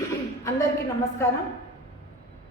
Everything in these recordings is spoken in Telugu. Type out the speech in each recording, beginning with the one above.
అందరికీ నమస్కారం.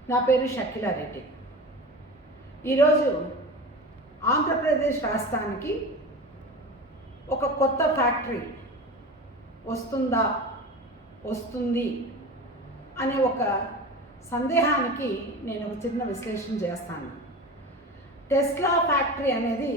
నా పేరు షకీలారెడ్డి. ఈరోజు ఆంధ్రప్రదేశ్ రాష్ట్రానికి ఒక కొత్త ఫ్యాక్టరీ వస్తుంది అనే ఒక సందేహానికి నేను ఒక చిన్న విశ్లేషణ చేస్తాను. టెస్లా ఫ్యాక్టరీ అనేది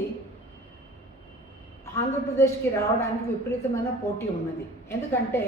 ఆంధ్రప్రదేశ్కి రావడానికి విపరీతమైన పోటీ ఉన్నది. ఎందుకంటే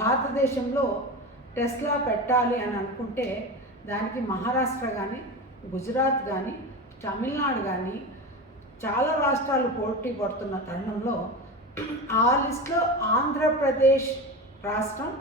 భారతదేశంలో టెస్లా పెట్టాలి అని అనుకుంటే దానికి మహారాష్ట్ర కానీ, గుజరాత్ కానీ, తమిళనాడు కానీ చాలా రాష్ట్రాలు పోటీ పడుతున్న తరుణంలో ఆ లిస్టులో ఆంధ్రప్రదేశ్ రాష్ట్రం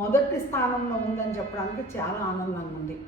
మొదటి స్థానంలో ఉందని చెప్పడానికి చాలా ఆనందంగా ఉంది.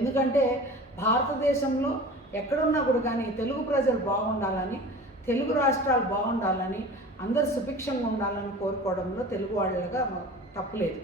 ఎందుకంటే భారతదేశంలో ఎక్కడున్నా కూడా కానీ తెలుగు ప్రజలు బాగుండాలని, తెలుగు రాష్ట్రాలు బాగుండాలని, అందరూ సుభిక్షంగా ఉండాలని కోరుకోవడంలో తెలుగు వాళ్ళగా తప్పులేదు.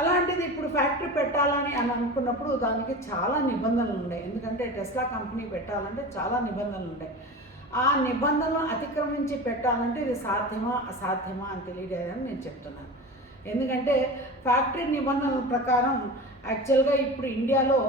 అలాంటిది ఇప్పుడు ఫ్యాక్టరీ పెట్టాలని అనుకున్నప్పుడు దానికి చాలా నిబంధనలు ఉన్నాయి. ఎందుకంటే టెస్లా కంపెనీ పెట్టాలంటే చాలా నిబంధనలు ఉంటాయి. ఆ నిబంధనలు అతిక్రమించి పెట్టాలంటే ఇది సాధ్యమా అసాధ్యమా అని తెలియలేదని నేను చెప్తున్నాను. ఎందుకంటే ఫ్యాక్టరీ నిబంధనల ప్రకారం యాక్చువల్గా ఇప్పుడు ఇండియాలో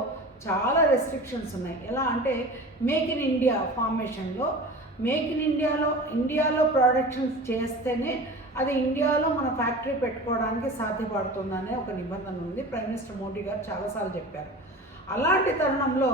చాలా రెస్ట్రిక్షన్స్ ఉన్నాయి. ఎలా అంటే మేక్ ఇన్ ఇండియా ఫార్మేషన్లో మేక్ ఇన్ ఇండియాలో ప్రొడక్షన్స్ చేస్తేనే అది ఇండియాలో మన ఫ్యాక్టరీ పెట్టుకోవడానికి సాధ్యపడుతుందనే ఒక నిబంధన ఉంది. ప్రైమ్ మినిస్టర్ మోడీ గారు చాలాసార్లు చెప్పారు. అలాంటి తరుణంలో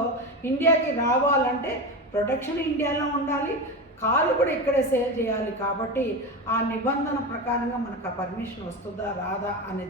ఇండియాకి రావాలంటే ప్రొడక్షన్ ఇండియాలో ఉండాలి, కార్లు కూడా ఇక్కడే సేల్ చేయాలి. కాబట్టి ఆ నిబంధన ప్రకారంగా మనకు ఆ పర్మిషన్ వస్తుందా రాదా అని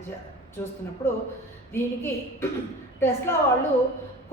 చూస్తున్నప్పుడు దీనికి టెస్లా వాళ్ళు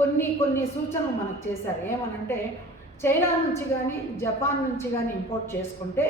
కొన్ని సూచనలు మనకు చేశారు. ఏమనంటే చైనా నుంచి కానీ జపాన్ నుంచి కానీ ఇంపోర్ట్ చేసుకుంటే,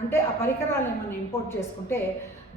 అంటే ఆ పరికరాలు ఏమైనా ఇంపోర్ట్ చేసుకుంటే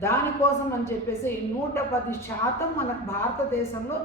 దానికోసం అని చెప్పేసి 110% మనకు భారతదేశంలో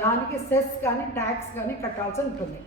దానికి సెస్ కానీ ట్యాక్స్ కానీ కట్టాల్సి ఉంటుంది.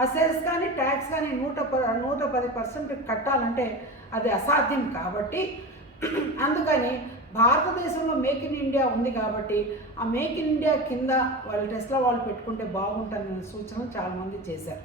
ఆ సెస్ కానీ ట్యాక్స్ కానీ 110% కట్టాలంటే అది అసాధ్యం. కాబట్టి అందుకని భారతదేశంలో మేక్ ఇన్ ఇండియా ఉంది కాబట్టి ఆ మేక్ ఇన్ ఇండియా కింద వాళ్ళు టెస్లా వాళ్ళు పెట్టుకుంటే బాగుంటుందనే సూచన చాలామంది చేశారు.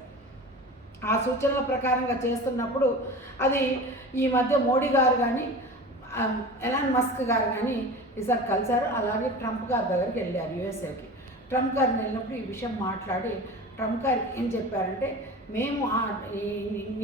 ఆ సూచనల ప్రకారంగా చేస్తున్నప్పుడు అది ఈ మధ్య మోడీ గారు కానీ ఎలాన్ మస్క్ గారు కానీ ఈసారి కలిశారు. అలాగే ట్రంప్ గారి దగ్గరికి వెళ్ళారు యుఎస్ఏకి. ట్రంప్ గారిని వెళ్ళినప్పుడు ఈ విషయం మాట్లాడి ట్రంప్ గారికి ఏం చెప్పారంటే, మేము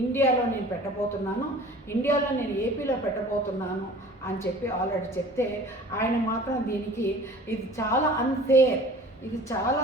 ఇండియాలో నేను పెట్టబోతున్నాను, ఇండియాలో నేను ఏపీలో పెట్టబోతున్నాను అని చెప్పి ఆల్రెడీ చెప్తే ఆయన మాత్రం దీనికి ఇది చాలా అన్ఫేర్, ఇది చాలా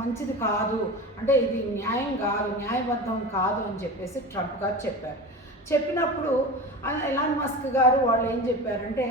మంచిది కాదు, అంటే ఇది న్యాయం కాదు, న్యాయబద్ధం కాదు అని చెప్పేసి ట్రంప్ గారు చెప్పారు. చెప్పినప్పుడు ఎలాన్ మస్క్ గారు వాళ్ళు ఏం చెప్పారంటే,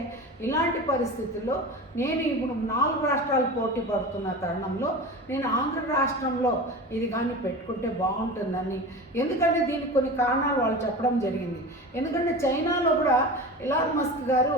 ఇలాంటి పరిస్థితుల్లో నేను ఇప్పుడు 4 రాష్ట్రాలు పోటీ పడుతున్న తరుణంలో నేను ఆంధ్ర రాష్ట్రంలో ఇది కానీ పెట్టుకుంటే బాగుంటుందని, ఎందుకంటే దీనికి కొన్ని కారణాలు వాళ్ళు చెప్పడం జరిగింది. ఎందుకంటే చైనాలో కూడా ఎలాన్ మస్క్ గారు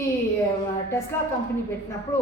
ఈ టెస్లా కంపెనీ పెట్టినప్పుడు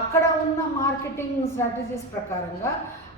అక్కడ ఉన్న మార్కెటింగ్ స్ట్రాటజీస్ ప్రకారంగా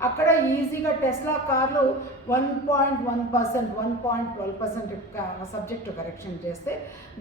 అక్కడ ఈజీగా టెస్లా కార్లు 1.1%, 1.12% సబ్జెక్ట్ టు కరెక్షన్ చేస్తే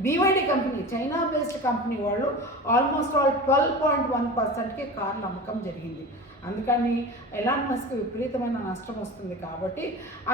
BYD company, China based company వాళ్ళు ఆల్మోస్ట్ 12.1%కి కార్లు అమ్మకం జరిగింది. అందుకని ఎలాన్ మస్క్ విపరీతమైన నష్టం వస్తుంది. కాబట్టి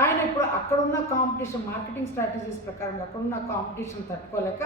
ఆయన ఇప్పుడు అక్కడున్న కాంపిటీషన్, మార్కెటింగ్ స్ట్రాటజీస్ ప్రకారంగా అక్కడున్న కాంపిటీషన్ తట్టుకోలేక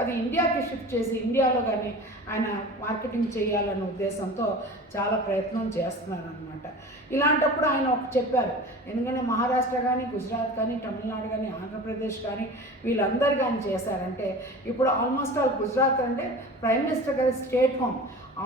అది ఇండియాకి షిఫ్ట్ చేసి ఇండియాలో కానీ ఆయన మార్కెటింగ్ చేయాలనే ఉద్దేశంతో చాలా ప్రయత్నం చేస్తున్నారనమాట. ఇలాంటప్పుడు ఆయన చెప్పారు, ఎందుకంటే మహారాష్ట్ర కానీ, గుజరాత్ కానీ, తమిళనాడు కానీ, ఆంధ్రప్రదేశ్ కానీ వీళ్ళందరూ కానీ చేశారంటే ఇప్పుడు ఆల్మోస్ట్ గుజరాత్ అంటే ప్రైమ్ మినిస్టర్ గారి స్టేట్ హోమ్,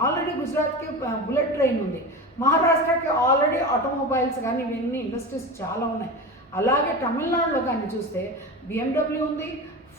ఆల్రెడీ గుజరాత్కి బుల్లెట్ ట్రైన్ ఉంది, మహారాష్ట్రకి ఆల్రెడీ ఆటోమొబైల్స్ కానీ ఇవన్నీ ఇండస్ట్రీస్ చాలా ఉన్నాయి. అలాగే తమిళనాడులో కానీ చూస్తే BMW ఉంది,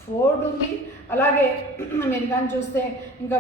ఫోర్డ్ ఉంది, అలాగే మీరు కానీ చూస్తే ఇంకా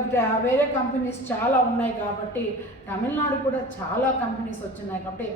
వేరే కంపెనీస్ చాలా ఉన్నాయి. కాబట్టి తమిళనాడు కూడా చాలా కంపెనీస్ వచ్చినాయి. కాబట్టి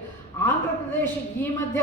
ఆంధ్రప్రదేశ్ ఈ మధ్య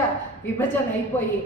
విభజన అయిపోయి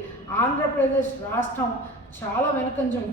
ఆంధ్రప్రదేశ్ రాష్ట్రం చాలా వెనుకంజం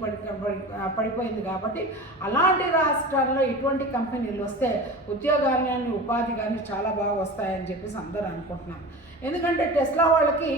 పడిపోయింది. కాబట్టి అలాంటి రాష్ట్రాల్లో ఇటువంటి కంపెనీలు వస్తే ఉద్యోగాలు కానీ ఉపాధి కానీ చాలా బాగా వస్తాయని చెప్పేసి అందరూ అనుకుంటున్నాను. ఎందుకంటే టెస్లా వాళ్ళకి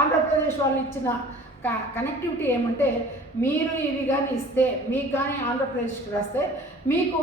ఆంధ్రప్రదేశ్ వాళ్ళు ఇచ్చిన కనెక్టివిటీ ఏమంటే, మీరు ఇది కానీ ఇస్తే మీకు కానీ ఆంధ్రప్రదేశ్కి వస్తే మీకు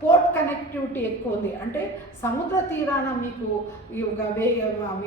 పోర్ట్ కనెక్టివిటీ ఎక్కువ ఉంది. అంటే సముద్ర తీరాన మీకు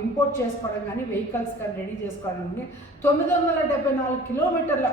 ఇంపోర్ట్ చేసుకోవడం కానీ వెహికల్స్ కానీ రెడీ చేసుకోవడం కానీ 974 కిలోమీటర్ల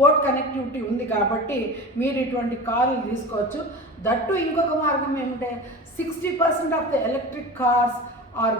పోర్ట్ కనెక్టివిటీ ఉంది కాబట్టి మీరు ఇటువంటి కార్లు తీసుకోవచ్చు. దట్టు ఇంకొక మార్గం ఏమిటంటే 60% of the electric cars are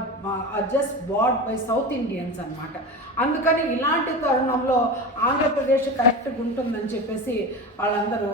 just bought by South Indians అన్నమాట. అందుకని ఇలాంటి తరుణంలో ఆంధ్రప్రదేశ్ కరెక్ట్గా ఉంటుందని చెప్పేసి వాళ్ళందరూ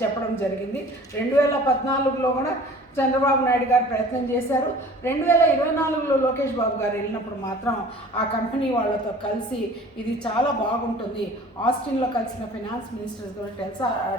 చెప్పడం జరిగింది. 2014లో కూడా చంద్రబాబు నాయుడు గారు ప్రయత్నం చేశారు. 2024లో లోకేష్ బాబు గారు వెళ్ళినప్పుడు మాత్రం ఆ కంపెనీ వాళ్ళతో కలిసి ఇది చాలా బాగుంటుంది, ఆస్టిన్లో కలిసిన ఫైనాన్స్ మినిస్టర్స్ కూడా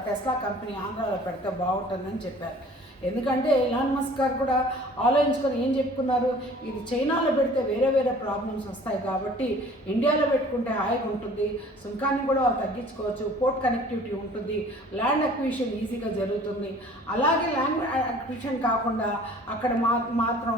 టెస్లా కంపెనీ ఆంధ్రాలో పెడితే బాగుంటుందని చెప్పారు. ఎందుకంటే ఎలాన్ మస్క్ గారు కూడా ఆలోచించుకొని ఏం చెప్పుకున్నారు, ఇది చైనాలో పెడితే వేరే వేరే ప్రాబ్లమ్స్ వస్తాయి కాబట్టి ఇండియాలో పెట్టుకుంటే హాయిగా ఉంటుంది, సుంకాన్ని కూడా వాళ్ళు తగ్గించుకోవచ్చు, పోర్ట్ కనెక్టివిటీ ఉంటుంది, ల్యాండ్ అక్విజిషన్ ఈజీగా జరుగుతుంది. అలాగే ల్యాండ్ అక్విజిషన్ కాకుండా అక్కడ మాత్రం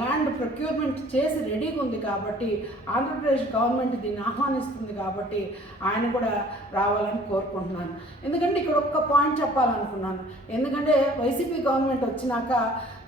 ల్యాండ్ ప్రొక్యూర్మెంట్ చేసి రెడీగా ఉంది కాబట్టి ఆంధ్రప్రదేశ్ గవర్నమెంట్ దీన్ని ఆహ్వానిస్తుంది కాబట్టి ఆయన కూడా రావాలని కోరుకుంటున్నాను. ఎందుకంటే ఇక్కడ ఒక్క పాయింట్ చెప్పాలనుకున్నాను. ఎందుకంటే వైసీపీ గవర్నమెంట్ వచ్చినాక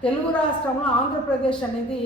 తెలుగు రాష్ట్రంలో ఆంధ్రప్రదేశ్ అనేది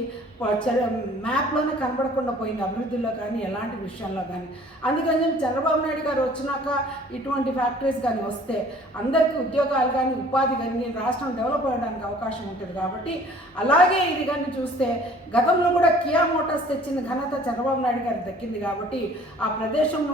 మ్యాప్లోనే కనబడకుండా పోయింది, అభివృద్ధిలో కానీ ఎలాంటి విషయంలో కానీ. అందుకని చంద్రబాబు నాయుడు గారు వచ్చినాక ఇటువంటి ఫ్యాక్టరీస్ కానీ వస్తే అందరికీ ఉద్యోగాలు కానీ ఉపాధి కానీ రాష్ట్రం డెవలప్ అవ్వడానికి అవకాశం ఉంటుంది కాబట్టి, అలాగే ఇది కానీ చూస్తే గతంలో కూడా కియా మోటార్స్ తెచ్చిన ఘనత చంద్రబాబు నాయుడు గారికి దక్కింది కాబట్టి ఆ ప్రదేశం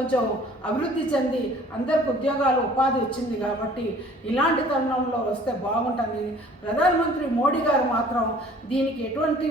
కొంచెం అభివృద్ధి చెంది అందరికి ఉద్యోగాలు ఉపాధి వచ్చింది కాబట్టి ఇలాంటి తరుణంలో వస్తే బాగుంటుంది. ప్రధానమంత్రి మోడీ గారు మాత్రం దీనికి ఎటువంటి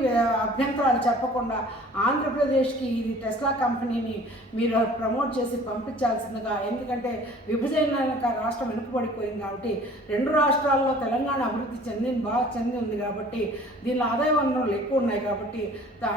అభ్యంతరాలు చెప్పకుండా ఆంధ్రప్రదేశ్కి ఇది టెస్లా కంపెనీని మీరు ప్రమోట్ చేసి పంపించాల్సిందిగా, ఎందుకంటే విభజన రాష్ట్రం వెనుకబడిపోయింది కాబట్టి 2 రాష్ట్రాల్లో తెలంగాణ అభివృద్ధి బాగా చెంది ఉంది కాబట్టి దీనిలో ఆదాయ వనరులు ఎక్కువ ఉన్నాయి కాబట్టి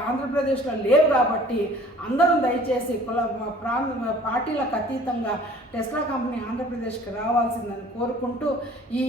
ఆంధ్రప్రదేశ్లో లేవు కాబట్టి అందరం దయచేసి పార్టీలకు అతీతంగా టెస్లా కంపెనీ ఆంధ్రప్రదేశ్కి రావాల్సిందని కోరుకుంటూ ఈ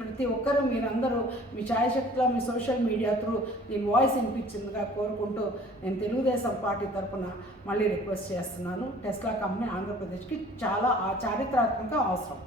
ప్రతి ఒక్కరూ మీరందరూ మీ ఛాయశక్తిలో మీ సోషల్ మీడియా త్రూ దీని వాయిస్ వినిపించిందిగా కోరుకుంటూ నేను తెలుగుదేశం పార్టీ తరఫున మళ్ళీ రిక్వెస్ట్ చేస్తున్నాను. టెస్లా కంపెనీ ఆంధ్రప్రదేశ్కి చాలా చారిత్రాత్మక అవసరం.